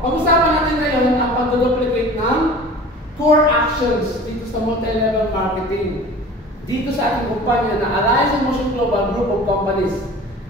pag-usapan natin ngayon ang pag-duplicate ng core actions dito sa multi-level marketing. Dito sa ating kumpanya na Alliance in Motion Global Group of Companies.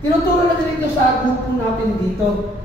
Tinuturo natin dito sa grupo natin dito.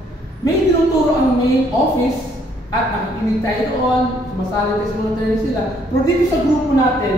May tinuturo ang main office at nakikinig tayo doon, sumasali tayo sa mga training sila. Pero dito sa grupo natin,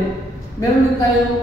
meron din tayong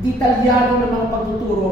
detalyado na mga pagtuturo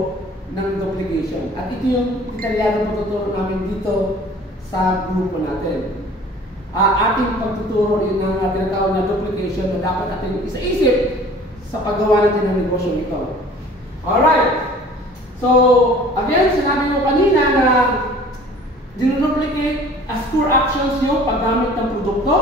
ng duplication. At ito yung detalyado pagtuturo namin dito sa grupo natin. Ating pagtuturo din ng tinatawag na duplication na dapat natin isa-isip sa paggawa natin ng negosyo nito. Alright. So, again, sinabi mo kanina na dinuduplicate as core actions yung paggamit ng produkto,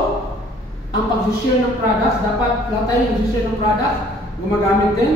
ang pag-share ng products, dapat lahat tayo nag-share ng products, gumagamit din.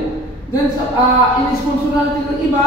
Then, in-sponsor natin ng iba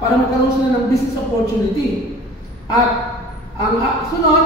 para magkaroon sila ng business opportunity. At ang sunod,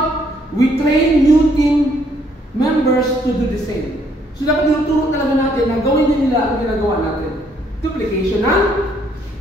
we train new team members to do the same. So, dapat tinuturo talaga natin na gawin din nila ang ginagawa natin. Duplication ng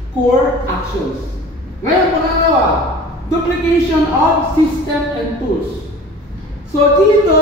core actions. Ngayon, pangalawa, duplication of system and tools. So, dito,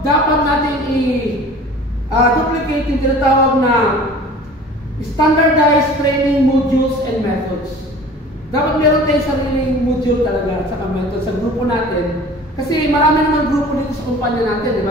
dapat natin i-duplicate yung tinatawag na standardized training modules and methods. Dapat meron tayong sariling module talaga at saka method sa grupo natin. Kasi marami naman grupo dito sa kumpanya natin,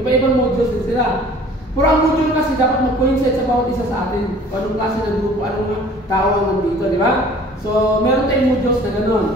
iba-ibang modules din sila. Pero ang module kasi dapat mag-coincide sa bawat isa sa atin. Anong klase ng grupo, anong tao ang nandito, di ba? So, meron tayong modules na gano'n.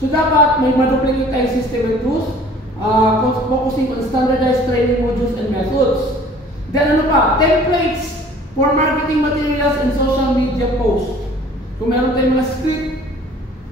So, dapat may maduplicate tayong system and tools, focusing on standardized training modules and methods. Then ano pa? Templates for marketing materials and social media posts. Kung meron tayong mga script,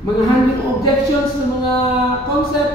mga handling objections ng mga concept,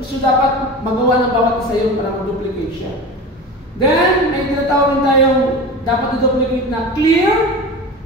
so dapat magawa ng bawat isa yun para mag-duplicate siya. Then, may tinatawag tayong dapat i-duplicate na clear,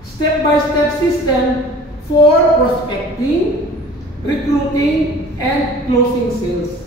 step-by-step system for prospecting, recruiting, and closing sales.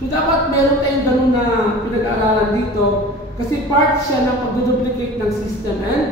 So, dapat meron tayong ganun na pinag-aaralan dito kasi part siya ng pag-duplicate ng system and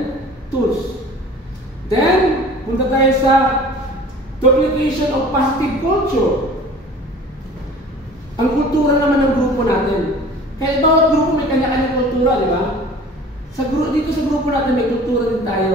tools. Then, punta tayo sa duplication of positive culture. Ang kultura naman ng grupo natin. Kaya bawat grupo may kanya-kanyang kultura, di ba? Dito sa grupo natin may kultura din tayo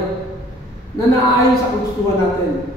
na naaayon sa kagustuhan natin.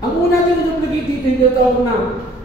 Ang una natin i-duplicate dito yung tawag na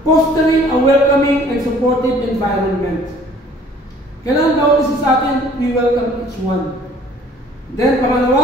fostering a welcoming and supportive environment. Kailangan bawat isa sa atin, we welcome each one. Then, pangalawa,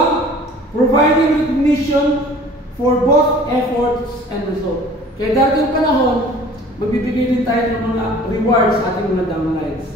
providing recognition for both efforts and results. Kaya darating panahon, magbibigay din tayo ng mga rewards sa ating mga downlines.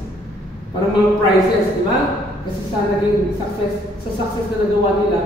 Para mga prizes, di ba? Kasi sa naging success na nagawa nila,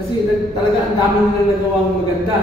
kasi talaga ang dami nilang nagawang maganda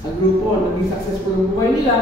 sa grupo, naging successful ang buhay nila,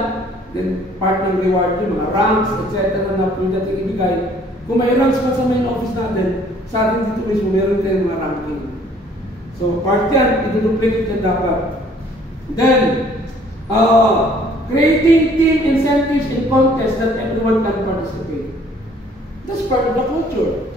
then part ng reward yung mga ranks, etc. na pwede natin ibigay. Kung may ranks pa sa main office natin, sa atin dito mismo, meron tayong mga ranking. So, part yan, i-duplicate yan dapat. Then, creating team incentives and contests that everyone can participate. That's part of the culture.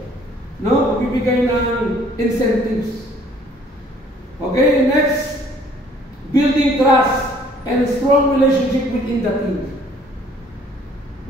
No? Bibigay ng incentives. Okay, next. Building trust and a strong relationship within the team.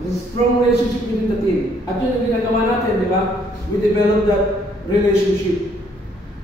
A strong relationship within the team. At yun ang ginagawa natin, di ba? We develop that relationship.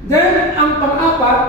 Then, ang pang-apat,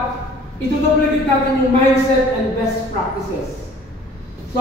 ito-duplicate natin yung mindset and best practices. So,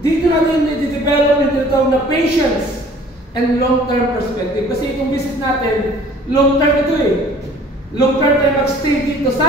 dito natin i-develop yung tinatawag na patience and long-term perspective. Kasi itong business natin, long-term ito eh. Long-term tayo mag-stay dito sa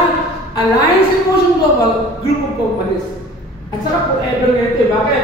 Alliance in Motion Global Group of Companies. At saka forever nga ito eh. Bakit?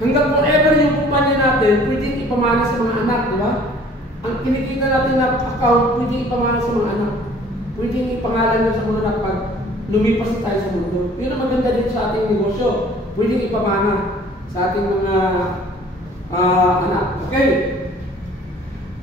Hanggang forever yung kumpanya natin, pwedeng ipamana sa mga anak, di ba? Ang kinikita natin na account, pwedeng ipamana sa mga anak. Pwedeng ipangalan sa mga anak pag lumipas tayo sa mundo. Yun ang maganda dito sa ating negosyo. Pwedeng ipamana sa ating mga anak. Okay?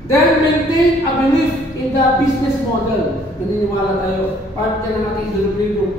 Then, maintain a belief in the business model. Naniniwala tayo. Part yan ng ating delivery group.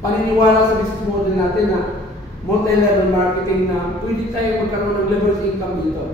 Paniniwala sa business model natin na multi-level marketing na pwede tayo magkaroon ng leverage income dito.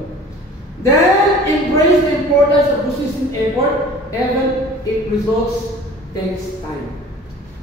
Then, embrace the importance of consistent effort even if results takes time.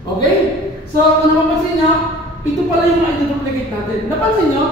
Okay? So, kung napapansin nyo, ito pala yung i-duplicate natin. Napansin nyo,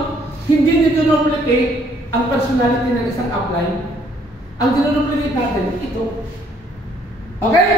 hindi nito duplicate ang personality ng isang upline, ang dinuduplicate natin, ito. Okay?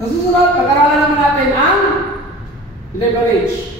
Sa susunod, pag-aralan naman natin ang leverage.